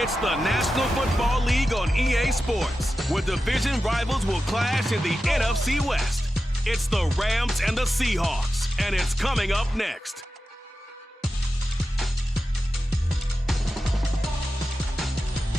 It's the National Football League on EA Sports, where division rivals will clash in the NFC West. It's the Rams and the Seahawks, and it's coming up next.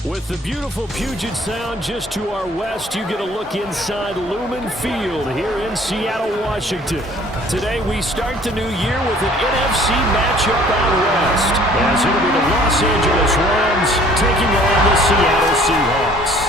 With the beautiful Puget Sound just to our west, you get a look inside Lumen Field here in Seattle, Washington. Today we start the new year with an NFC matchup out west, as it'll be the Los Angeles Rams taking on the Seattle Seahawks.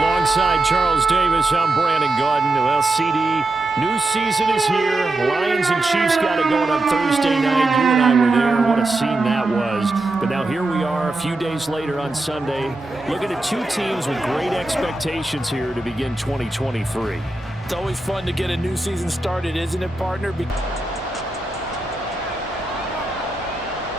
Alongside Charles Davis, I'm Brandon Gaudin. Well, CD, new season is here. Lions and Chiefs got it going on Thursday night. You and I were there. What a scene that was. But now here we are a few days later on Sunday, looking at two teams with great expectations here to begin 2023. It's always fun to get a new season started, isn't it, partner?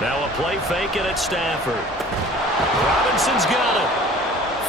Now a play fake and it's Stafford. Robinson's got it.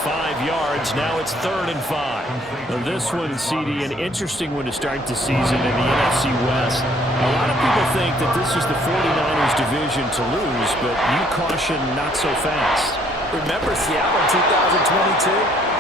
5 yards. Now it's 3rd and 5. Now this one, CD, an interesting one to start the season in the NFC West. A lot of people think that this is the 49ers division to lose, but you caution not so fast. Remember Seattle 2022?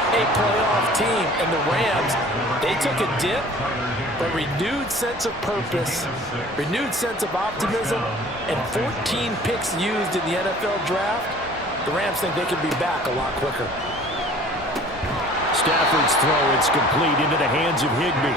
A playoff team, and the Rams, they took a dip, but renewed sense of purpose, renewed sense of optimism, and 14 picks used in the NFL draft. The Rams think they can be back a lot quicker. Stafford's throw, it's complete into the hands of Higbee.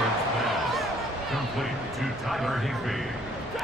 Complete to Tyler Higbee.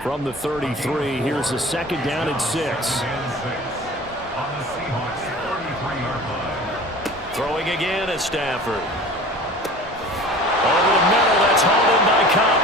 From the 33, here's a 2nd down and 6. On the Seahawks 33-yard line. Throwing again is Stafford. Over the middle, that's hauled in by Kupp.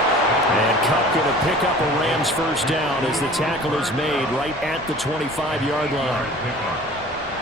And Kupp going to pick up a Rams first down as the tackle is made right at the 25-yard line.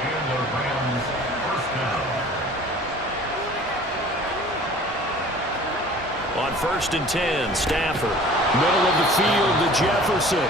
And the Rams first down. On 1st and 10, Stafford. Middle of the field to Jefferson.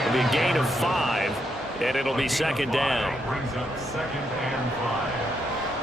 It'll be a gain of 5, and it'll be 2nd down. Brings up 2nd and 5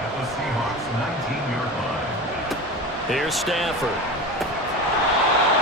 at the Seahawks 19-yard line. Here's Stafford.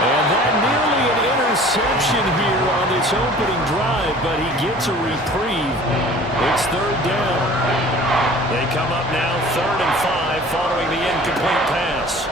And that nearly an interception here on this opening drive, but he gets a reprieve. It's 3rd down. They come up now 3rd and 5 following the incomplete pass.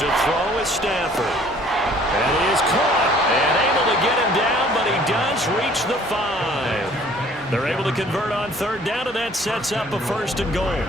To throw is Stafford. And he is caught and able to get him down, but he does reach the 5. They're able to convert on 3rd down, and that sets up a 1st and goal.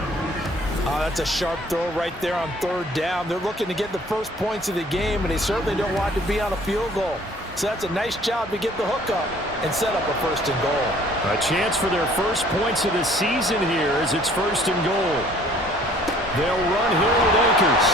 That's a sharp throw right there on 3rd down. They're looking to get the first points of the game, and they certainly don't want to be on a field goal. So that's a nice job to get the hook up and set up a 1st and goal. A chance for their first points of the season here as it's 1st and goal. They'll run here with Akers.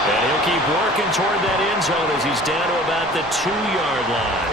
And he'll keep working toward that end zone as he's down to about the 2-yard line.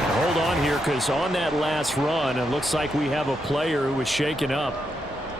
And hold on here, because on that last run, it looks like we have a player who was shaken up.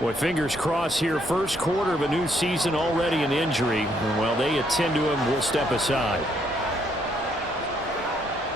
Boy, fingers crossed here, first quarter of a new season, already an injury. And while they attend to him, we'll step aside.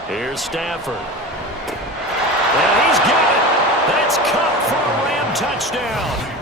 Here's Stafford. And he's got it. That's Kupp for a Ram touchdown.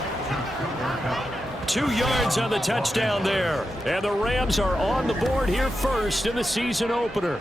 2 yards on the touchdown there. And the Rams are on the board here first in the season opener.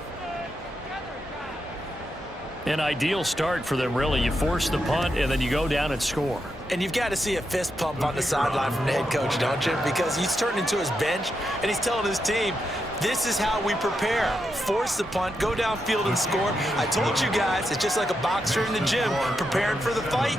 An ideal start for them, really. You force the punt, and then you go down and score. And you've got to see a fist pump on the sideline from the head coach, don't you? Because he's turned into his bench, and he's telling his team, this is how we prepare. Force the punt, go downfield and score. I told you guys, it's just like a boxer in the gym preparing for the fight.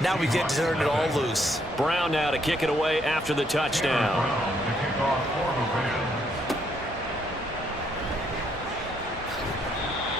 Now we get to turn it all loose. Brown now to kick it away after the touchdown.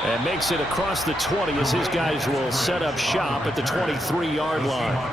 And makes it across the 20 as his guys will set up shop at the 23-yard line.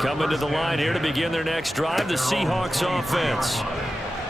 Coming to the line here to begin their next drive, the Seahawks offense.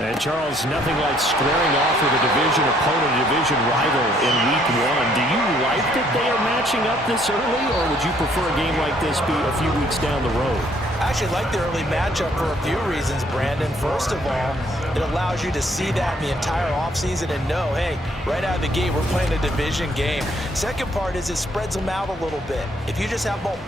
And Charles, nothing like squaring off with a division opponent, a division rival in week 1. Do you like that they are matching up this early, or would you prefer a game like this be a few weeks down the road? I actually like the early matchup for a few reasons, Brandon. First of all, it allows you to see that in the entire offseason and know, hey, right out of the gate, we're playing a division game. Second part is it spreads them out a little bit. If you just have them all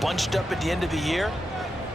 bunched up at the end of the year,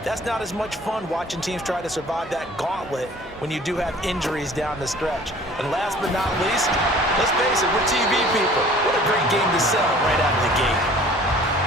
that's not as much fun watching teams try to survive that gauntlet when you do have injuries down the stretch. And last but not least, let's face it, listen, we're TV people. What a great game to sell right out of the gate.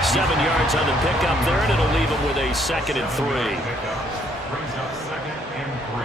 7 yards on the pickup there, and it'll leave him with a 2nd and 3. Brings up 2nd and 3.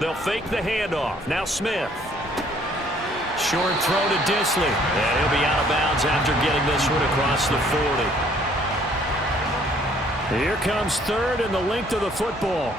They'll fake the handoff. Now Smith. Short throw to Disley. And he'll be out of bounds after getting this one across the 40. Here comes 3rd and the length of the football.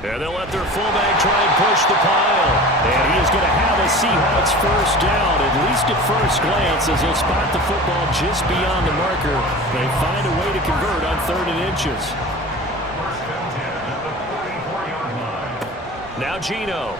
And they'll let their fullback try and push the pile. And he is going to have a Seahawks first down, at least at first glance, as he'll spot the football just beyond the marker. They find a way to convert on 3rd and inches. First and 10 at the 44-yard line. Now Geno.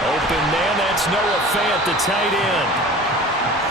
Open man, that's Noah Fant, the tight end.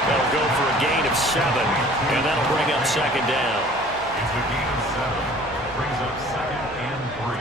That'll go for a gain of 7, and that'll bring up 2nd down. It's a gain of 7. Brings up 2nd and 3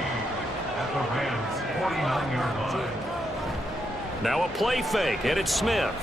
at the Rams' 49-yard line. Now a play fake, and it's Smith.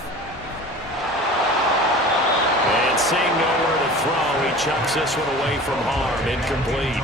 And seeing nowhere to throw, he chucks this one away from harm, incomplete.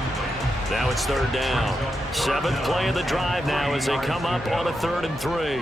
Now it's 3rd down. 7th play of the drive now as they come up on a 3rd and 3.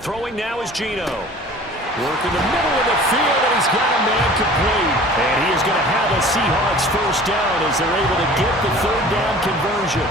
Throwing now is Geno. Working the middle of the field, and he's got a man complete. And he is going to have a Seahawks first down as they're able to get the 3rd down conversion.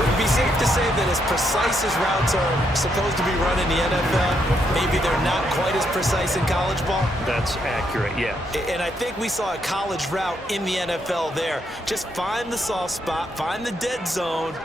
Would it be safe to say that as precise as routes are supposed to be run in the NFL, maybe they're not quite as precise in college ball? That's accurate, yeah. And I think we saw a college route in the NFL there. Just find the soft spot, find the dead zone,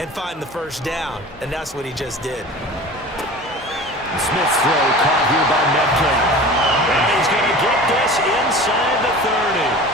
and find the first down. And that's what he just did. Smith's throw caught here by Metcalf. And he's going to get this inside the 30.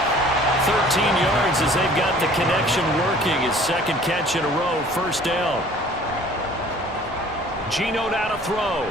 13 yards as they've got the connection working. His 2nd catch in a row, first down. Geno now to throw.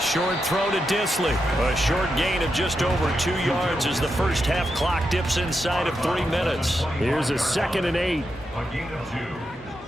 Short throw to Disley. A short gain of just over 2 yards as the first half clock dips inside of 3 minutes. Here's a 2nd and 8. A gain of 2.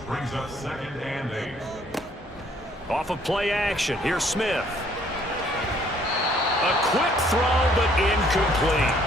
Brings up 2nd and 8. Off of play action, here's Smith. A quick throw, but incomplete.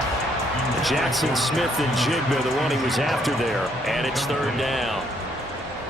Jackson Smith and Jigba, the one he was after there, and it's 3rd down.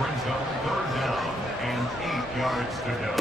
Brings up 3rd down and 8 yards to go.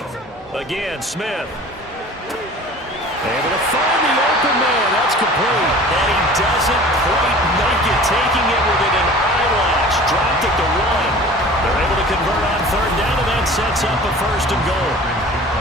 Again, Smith. Able to find the open man, that's complete. And he doesn't quite make it, taking it within an eyelash. Dropped it to 1. They're able to convert on 3rd down, and that sets up a 1st and goal.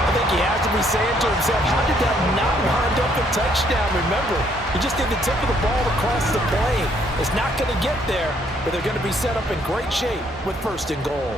I think he has to be saying to himself, how did that not wind up a touchdown? Remember, he just did the tip of the ball across the plane. It's not going to get there, but they're going to be set up in great shape with 1st and goal.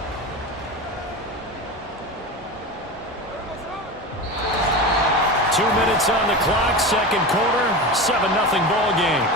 Two minutes on the clock, 2nd quarter, 7-0 ball game.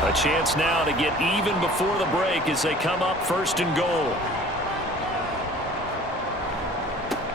A chance now to get even before the break as they come up 1st and goal.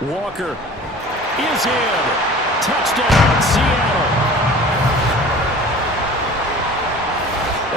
Walker is in. Touchdown, Seattle.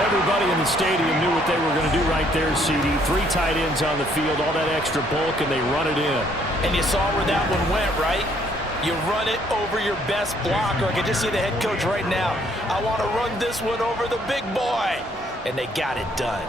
Everybody in the stadium knew what they were going to do right there, CD. 3 tight ends on the field, all that extra bulk, and they run it in. And you saw where that one went, right? You run it over your best blocker. I can just see the head coach right now. I want to run this one over the big boy. And they got it done.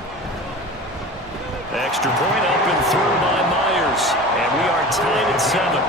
Extra point up and through by Myers. And we are tied at 7.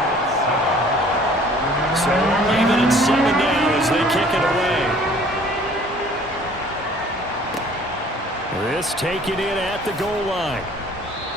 So we'll leave it at 7 now as they kick it away. This taken in at the goal line.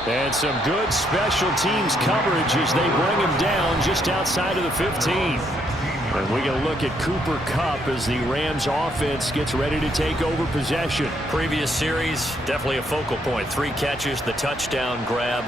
And some good special teams coverage as they bring him down just outside of the 15. And we're going to look at Cooper Kupp as the Rams offense gets ready to take over possession. Previous series, definitely a focal point. 3 catches, the touchdown grab.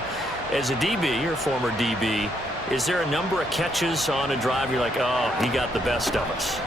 As a DB, you're a former DB, is there a number of catches on a drive you're like, oh, he got the best of us?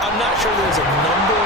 I'm not sure there's a number,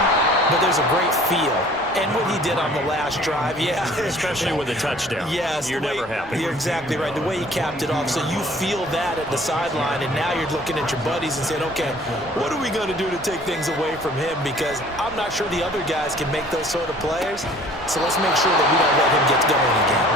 but there's a great feel. And what he did on the last drive, yeah. Especially with a touchdown. Yes. You're never happy. You're exactly right. The way he capped it off, so you feel that at the sideline, and now you're looking at your buddies and saying, okay, what are we going to do to take things away from him? Because I'm not sure the other guys can make those sort of players. So let's make sure that we don't let him get going again.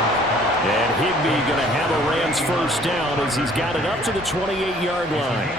And Higbee going to have a Rams first down as he's got it up to the 28-yard line.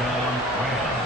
touchdown, Rams.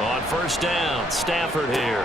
On first down, Stafford here.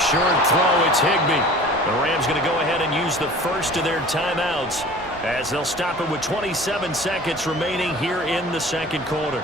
Short throw, it's Higbee. The Rams going to go ahead and use the first of their timeouts as they'll stop it with 27 seconds remaining here in the second quarter.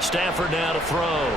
Stafford now to throw.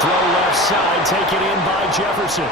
Throw left side, taken in by Jefferson.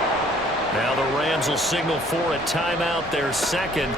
Now the Rams will signal for a timeout, their second.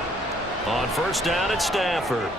On first down at Stafford.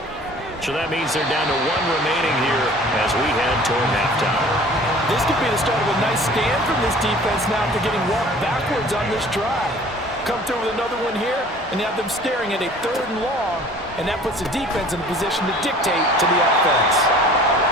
So that means they're down to one remaining here as we head toward halftime. This could be the start of a nice stand from this defense now after getting walked backwards on this drive. Come through with another one here, and you have them staring at a 3rd and long, and that puts the defense in a position to dictate to the offense.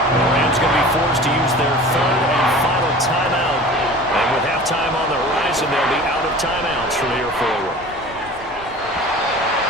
The Rams going to be forced to use their 3rd and final timeout. And with halftime on the horizon, they'll be out of timeouts from here forward.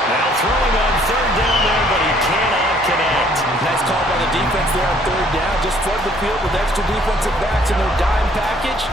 Now throwing on 3rd down there, but he cannot connect. Nice call by the defense there on 3rd down. Just flood the field with extra defensive backs in their dime package.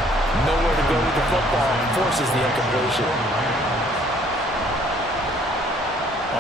Nowhere to go with the football. Forces the incompletion.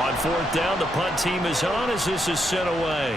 On 4th down, the punt team is on as this is sent away.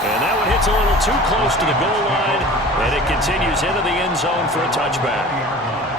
And that one hits a little too close to the goal line, and it continues into the end zone for a touchback.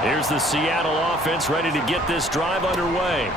Here's the Seattle offense ready to get this drive underway.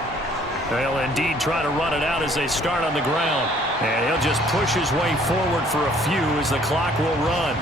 They'll indeed try to run it out as they start on the ground. And he'll just push his way forward for a few as the clock will run.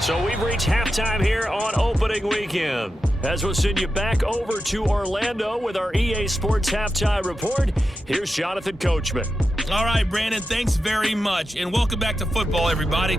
So we've reached halftime here on opening weekend. As we'll send you back over to Orlando with our EA Sports Halftime Report, here's Jonathan Coachman. All right, Brandon, thanks very much. And welcome back to football, everybody.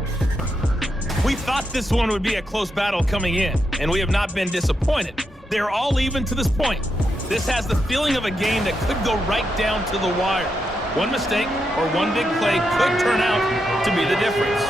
We thought this one would be a close battle coming in, and we have not been disappointed. They're all even to this point. This has the feeling of a game that could go right down to the wire. One mistake or one big play could turn out to be the difference.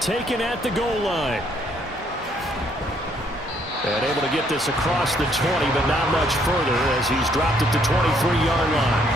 Taken at the goal line. And able to get this across the 20, but not much further as he's dropped at the 23-yard line.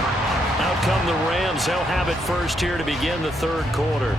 Out come the Rams. They'll have it first here to begin the 3rd quarter.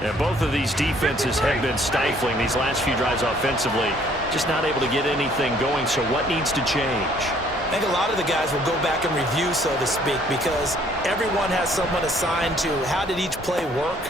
And both of these defenses have been stifling these last few drives offensively. Just not able to get anything going, so what needs to change? I think a lot of the guys will go back and review, so to speak, because everyone has someone assigned to how did each play work.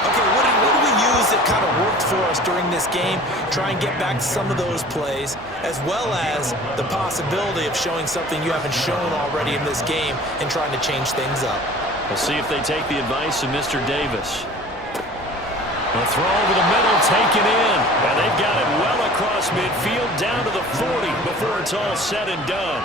Okay, what do we use that kind of worked for us during this game? Try and get back to some of those plays, as well as the possibility of showing something you haven't shown already in this game and trying to change things up. We'll see if they take the advice of Mr. Davis. A throw over the middle, taken in. And they've got it well across midfield, down to the 40 before it's all said and done.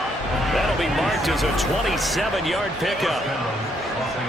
That'll be marked as a 27-yard pickup.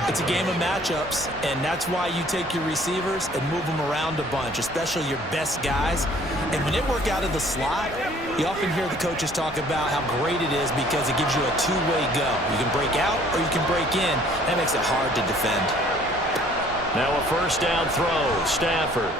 It's a game of matchups, and that's why you take your receivers and move them around a bunch, especially your best guys. And when they work out of the slot, you often hear the coaches talk about how great it is because it gives you a two-way go. You can break out or you can break in. That makes it hard to defend. Now a first down throw. Stafford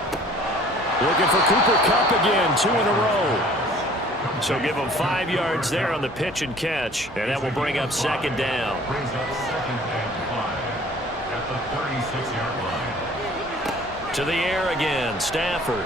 looking for Cooper Kupp again, 2 in a row. So give him 5 yards there on the pitch and catch, and that will bring up 2nd down. Brings up 2nd and 5 at the 36-yard line. To the air again, Stafford.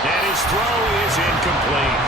And his throw is incomplete.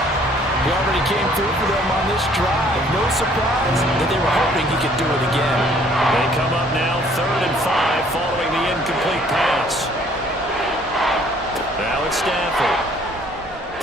He already came through for them on this drive. No surprise that they were hoping he could do it again. They come up now 3rd and 5 following the incomplete pass. Now it's Stafford.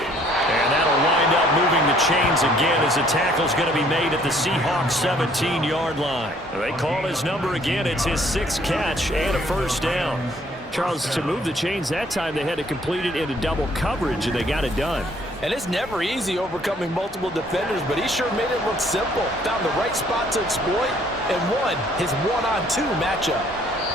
And that'll wind up moving the chains again as the tackle's going to be made at the Seahawks 17-yard line. They call his number again. It's his 6th catch and a first down. Charles, to move the chains that time, they had to complete it into double coverage, and they got it done. And it's never easy overcoming multiple defenders, but he sure made it look simple. Found the right spot to exploit and won his 1-on-2 matchup.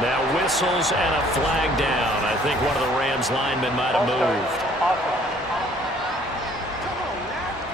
Now whistles and a flag down. I think one of the Rams linemen might have moved.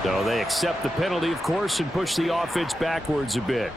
So they accept the penalty, of course, and push the offense backwards a bit.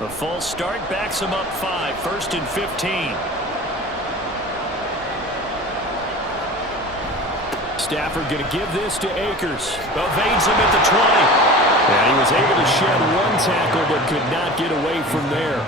The false start backs him up 5, 1st and 15. Stafford going to give this to Akers. Evades him at the 20. And he was able to shed one tackle but could not get away from there.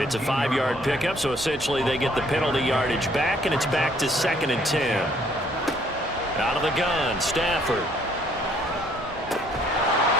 It's a 5-yard pickup, so essentially they get the penalty yardage back, and it's back to 2nd and 10. Out of the gun, Stafford.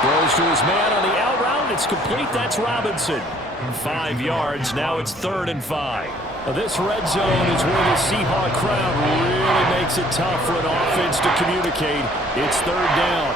Throws to his man on the out route. It's complete. That's Robinson. 5 yards. Now it's 3rd and 5. This red zone is where the Seahawk crowd really makes it tough for an offense to communicate. It's 3rd down.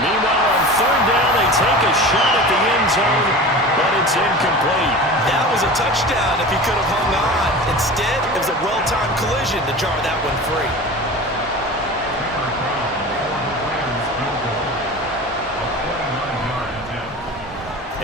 Meanwhile, on 3rd down, they take a shot at the end zone, but it's incomplete. That was a touchdown if he could have hung on. Instead, it was a well-timed collision to jar that one free.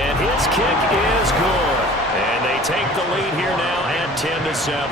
And his kick is good. And they take the lead here now at 10-7.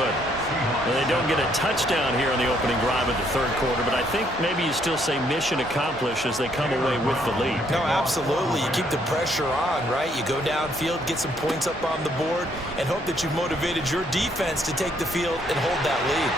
Well, they don't get a touchdown here on the opening drive of the 3rd quarter, but I think maybe you still say mission accomplished as they come away with the lead. No, absolutely. You keep the pressure on, right? You go downfield, get some points up on the board, and hope that you've motivated your defense to take the field and hold that lead.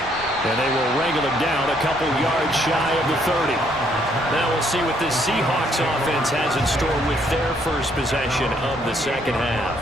And they will wrangle him down a couple yards shy of the 30. Now we'll see what this Seahawks offense has in store with their first possession of the 2nd half.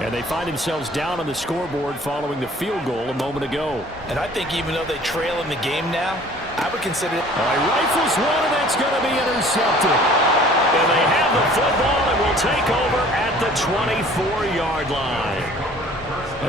And they find themselves down on the scoreboard following the field goal a moment ago. And I think even though they trail in the game now, I would consider it. Rifles one, and that's going to be intercepted. And they have the football and will take over at the 24-yard line.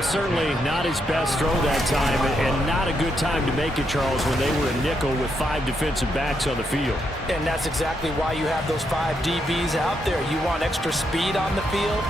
Certainly not his best throw that time, and not a good time to make it, Charles, when they were a nickel with 5 defensive backs on the field. And that's exactly why you have those 5 DBs out there. You want extra speed on the field,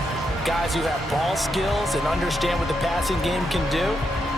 guys who have ball skills and understand what the passing game can do,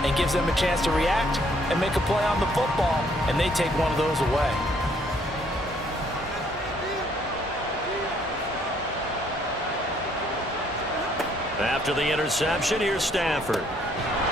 and gives them a chance to react and make a play on the football, and they take one of those away. After the interception, here's Stafford.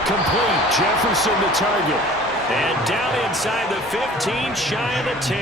Complete. Jefferson the target. And down inside the 15, shy of the 10.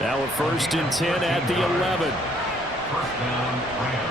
Now a 1st and 10 at the 11. 1st down, Rams.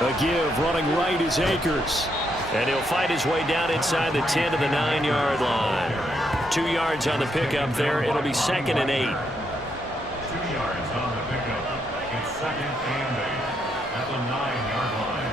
A give, running right is Akers. And he'll fight his way down inside the 10 to the 9-yard line. 2 yards on the pickup there. It'll be 2nd and 8. 2 yards on the pickup. It's 2nd and 8 at the 9-yard line.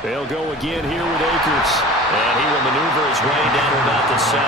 They'll go again here with Akers. And he will maneuver his way down to about the 7.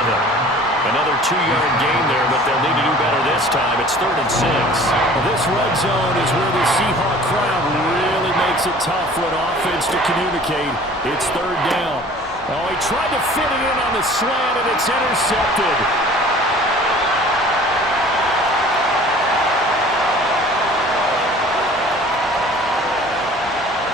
Another 2-yard gain there, but they'll need to do better this time. It's 3rd and 6. Well, this red zone is where the Seahawk crowd really makes it tough for an offense to communicate. It's 3rd down. Oh, he tried to fit it in on the slant, and it's intercepted.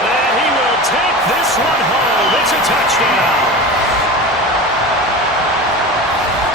And he will take this one home. It's a touchdown.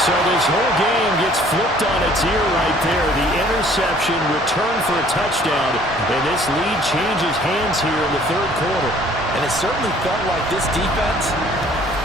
So this whole game gets flipped on its ear right there. The interception, return for a touchdown, and this lead changes hands here in the 3rd quarter. And it certainly felt like this defense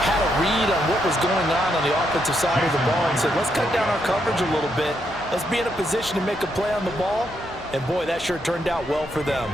had a read on what was going on the offensive side of the ball and said, let's cut down our coverage a little bit. Let's be in a position to make a play on the ball. And, boy, that sure turned out well for them.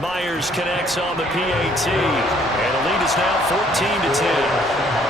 Myers connects on the PAT. And the lead is now 14-10.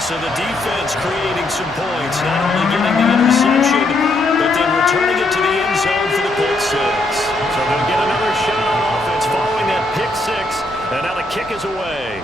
So the defense creating some points, not only getting the interception, but then returning it to the end zone for the pick 6. So they'll get another shot on offense following that pick 6, and now the kick is away.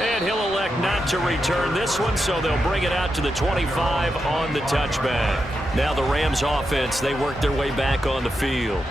And he'll elect not to return this one, so they'll bring it out to the 25 on the touchback. Now the Rams offense, they work their way back on the field.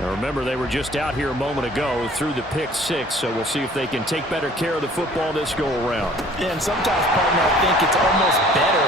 Now remember, they were just out here a moment ago through the pick 6, so we'll see if they can take better care of the football this go-around. Yeah, and sometimes, partner, I think it's almost better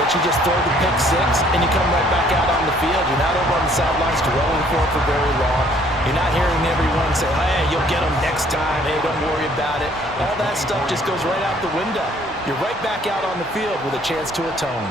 that you just throw the pick 6 and you come right back out on the field. You're not over on the sidelines dwelling for very long. You're not hearing everyone say, hey, you'll get them next time. Hey, don't worry about it. All that stuff just goes right out the window. You're right back out on the field with a chance to atone.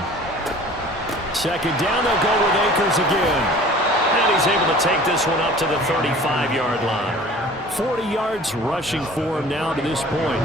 2nd down, they'll go with Akers again. And he's able to take this one up to the 35-yard line. 40 yards rushing for him now to this point.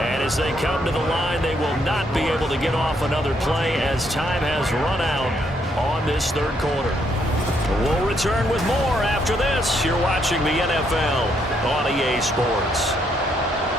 And as they come to the line, they will not be able to get off another play as time has run out on this 3rd quarter. We'll return with more after this. You're watching the NFL on EA Sports.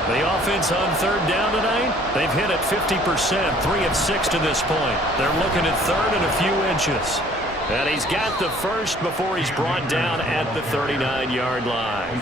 The offense on third down tonight, they've hit it 50%, 3 of 6 to this point. They're looking at third and a few inches. And he's got the first before he's brought down at the 39-yard line.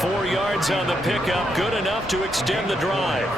4 yards on the pickup, good enough to extend the drive.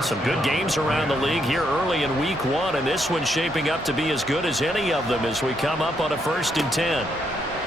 Some good games around the league here early in week 1, and this one's shaping up to be as good as any of them as we come up on a 1st and 10.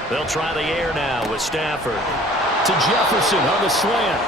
They'll try the air now with Stafford. To Jefferson on the slant.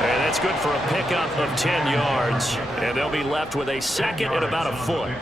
And that's good for a pickup of 10 yards. And they'll be left with a second and about a foot.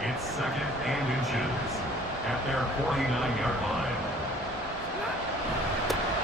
It's 2nd and inches at their 49-yard line.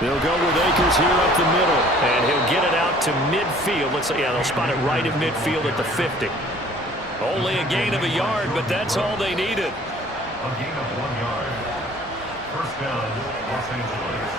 They'll go with Akers here up the middle. And he'll get it out to midfield. Let's say, yeah, they'll spot it right at midfield at the 50. Only a gain of a yard, but that's all they needed. A gain of 1 yard. First down, Los Angeles.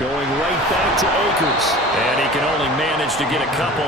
Going right back to Akers. And he can only manage to get a couple.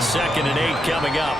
2nd and 8 coming up.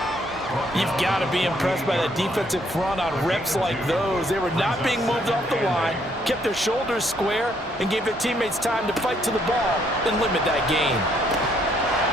You've got to be impressed by the defensive front on reps like those. They were not being moved off the line, kept their shoulders square, and gave their teammates time to fight to the ball and limit that gain.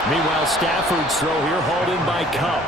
Meanwhile, Stafford's throw here hauled in by Cup.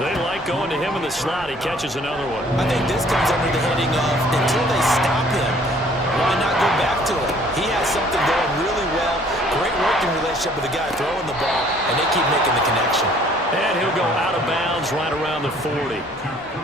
They like going to him in the slot. He catches another one. I think this comes under the heading of until they stop him, why not go back to it? He has something going really well. Great working relationship with the guy throwing the ball, and they keep making the connection. And he'll go out of bounds right around the 40.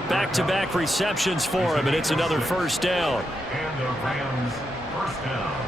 Back-to-back receptions for him, and it's another first down. And the Rams first down.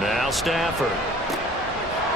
Now Stafford.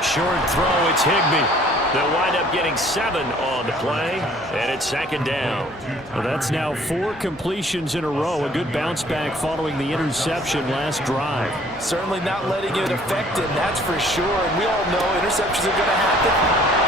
Short throw, it's Higbee. They'll wind up getting 7 on the play, and it's 2nd down. Well, that's now 4 completions in a row. A good bounce back following the interception last drive. Certainly not letting it affect him, that's for sure. And we all know interceptions are going to happen.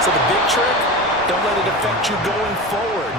So the big trick, don't let it affect you going forward.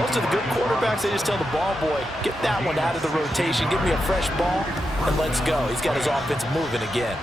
Most of the good quarterbacks, they just tell the ball boy, get that one out of the rotation, give me a fresh ball, and let's go. He's got his offense moving again.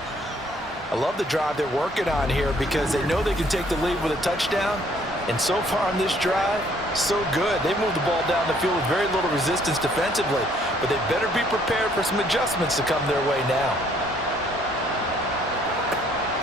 I love the drive they're working on here because they know they can take the lead with a touchdown. And so far on this drive, so good. They moved the ball down the field with very little resistance defensively. But they better be prepared for some adjustments to come their way now.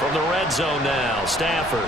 From the red zone now, Stafford.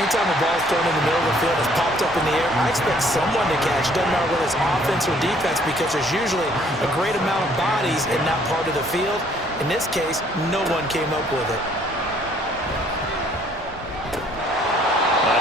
Anytime the ball's thrown in the middle of the field, it's popped up in the air, I expect someone to catch. Doesn't matter whether it's offense or defense because there's usually a great amount of bodies in that part of the field. In this case, no one came up with it.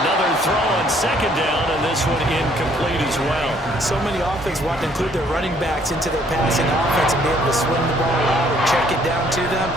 Another throw on 2nd down, and this one incomplete as well. So many offenses want to include their running backs into their passing offense and be able to swing the ball out or check it down to them.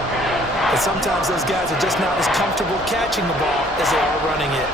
But sometimes those guys are just not as comfortable catching the ball as they are running it.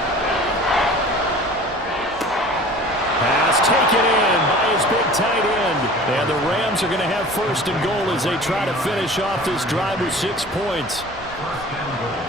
Pass taken in by his big tight end. And the Rams are going to have 1st and goal as they try to finish off this drive with 6 points.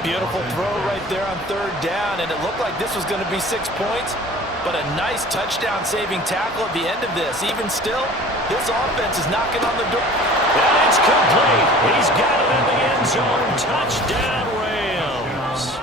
Beautiful throw right there on 3rd down, and it looked like this was going to be 6 points. But a nice touchdown-saving tackle at the end of this. Even still, this offense is knocking on the door. And it's complete. He's got it in the end zone. Touchdown, Rams.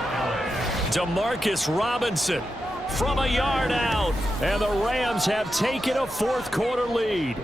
Demarcus Robinson from a yard out. And the Rams have taken a 4th quarter lead.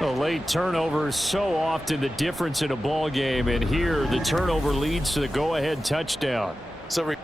A late turnover is so often the difference in a ball game, and here the turnover leads to the go-ahead touchdown.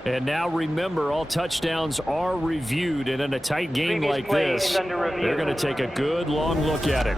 And now remember, all touchdowns are reviewed, and in a tight game like this, they're going to take a good long look at it.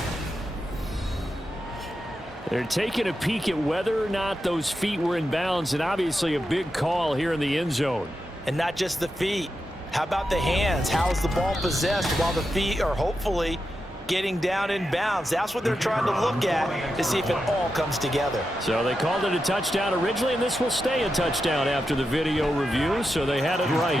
They're taking a peek at whether or not those feet were in bounds, and obviously a big call here in the end zone. And not just the feet. How about the hands? How is the ball possessed while the feet are hopefully getting down in bounds? That's what they're trying to look at to see if it all comes together. So they called it a touchdown originally, and this will stay a touchdown after the video review, so they had it right.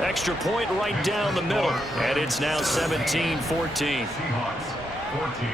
Extra point right down the middle, and it's now 17-14. SEAHAWKS 14.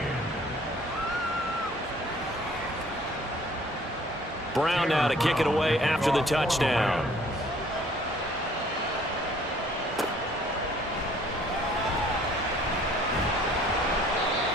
Brown now to kick it away after the touchdown.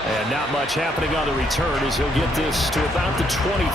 And not much happening on the return as he'll get this to about the 23.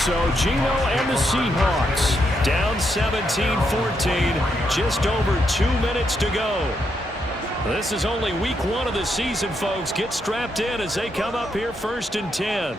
So Gino and the Seahawks down 17-14, just over 2 minutes to go. This is only week 1 of the season, folks. Get strapped in as they come up here 1st and 10.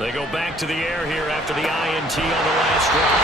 They go back to the air here after the INT on the last drive.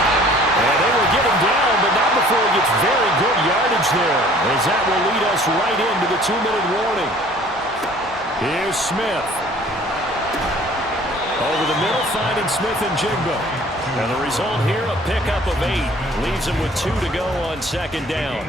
And they will get him down, but not before he gets very good yardage there, as that will lead us right into the 2-minute warning. Here's Smith. Over the middle, finding Smith and Jigba. And the result here, a pickup of 8. Leaves him with 2 to go on 2nd down.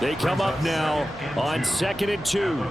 They come up now on 2nd and 2.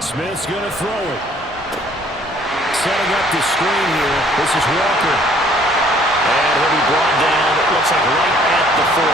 Smith's going to throw it. Setting up the screen here. This is Walker. And he'll be brought down, it looks like right at the 40.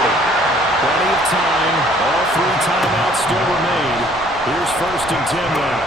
Plenty of time. All 3 timeouts still remain. Here's 1st and 10 now.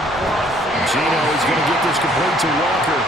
Gino is going to get this complete to Walker.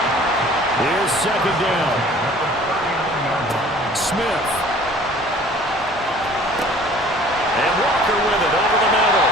Here's 2nd down. Smith. And Walker with it over the middle.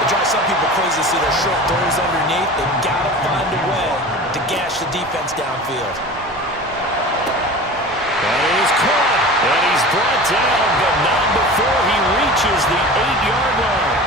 It drives some people crazy to see their short throws underneath. They've got to find a way to gash the defense downfield. And he's caught. And he's brought down, but not before he reaches the 8-yard line.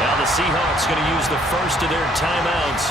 Now the Seahawks going to use the first of their timeouts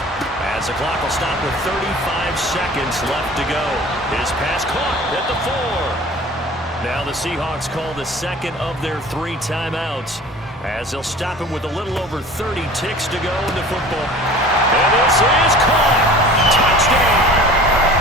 as the clock will stop with 35 seconds left to go. His pass caught at the 4. Now the Seahawks call the second of their 3 timeouts as they'll stop him with a little over 30 ticks to go in the football. And this is caught. Touchdown.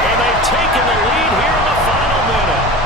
And they've taken the lead here in the final minute.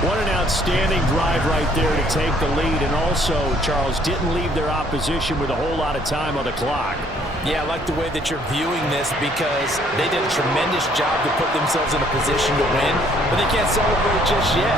What an outstanding drive right there to take the lead, and also, Charles, didn't leave their opposition with a whole lot of time on the clock. Yeah, I like the way that you're viewing this because they did a tremendous job to put themselves in a position to win, but they can't celebrate just yet.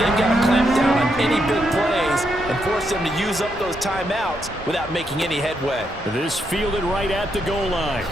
They've got to clamp down on any big plays and force them to use up those timeouts without making any headway. This fielded right at the goal line.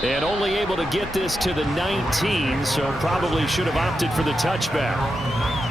And only able to get this to the 19, so probably should have opted for the touchback.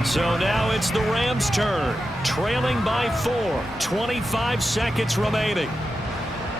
So now it's the Rams' turn, trailing by 4, 25 seconds remaining.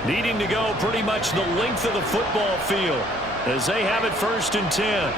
Needing to go pretty much the length of the football field as they have it 1st and 10.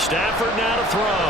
Stafford now to throw.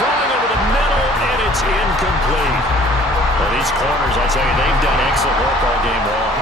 Throwing over the middle, and it's incomplete. Well, these corners, I tell you, they've done excellent work all game long.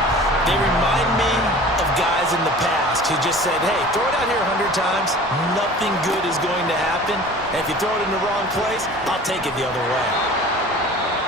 They remind me of guys in the past who just said, hey, throw it out here 100 times, nothing good is going to happen. And if you throw it in the wrong place, I'll take it the other way.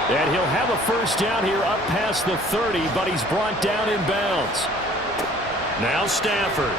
And he'll have a 1st down here up past the 30, but he's brought down in bounds. Now Stafford.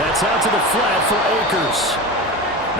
That's out to the flat for Akers.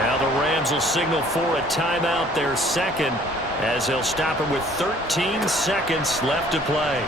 Now the Rams will signal for a timeout, their 2nd, as they'll stop him with 13 seconds left to play.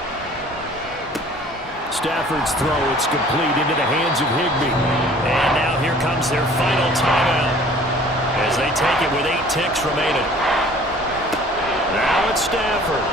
Stafford's throw, it's complete into the hands of Higbee. And now here comes their final timeout as they take it with 8 ticks remaining. Now it's Stafford.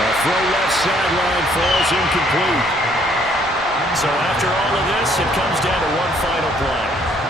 A throw left sideline falls incomplete. So after all of this, it comes down to one final play.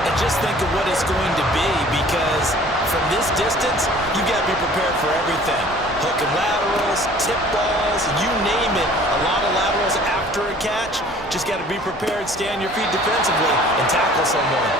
And just think of what it's going to be, because from this distance, you've got to be prepared for everything. Hook and laterals, tip balls, you name it. A lot of laterals after a catch. Just got to be prepared, stand your feet defensively, and tackle someone.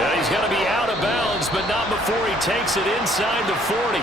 Yeah, he's going to be out of bounds, but not before he takes it inside the 40.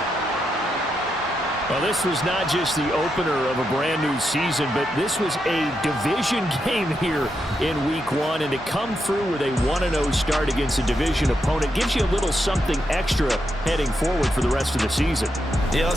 Well, this was not just the opener of a brand new season, but this was a division game here in week 1, and to come through with a 1-0 start against a division opponent gives you a little something extra heading forward for the rest of the season. Yeah,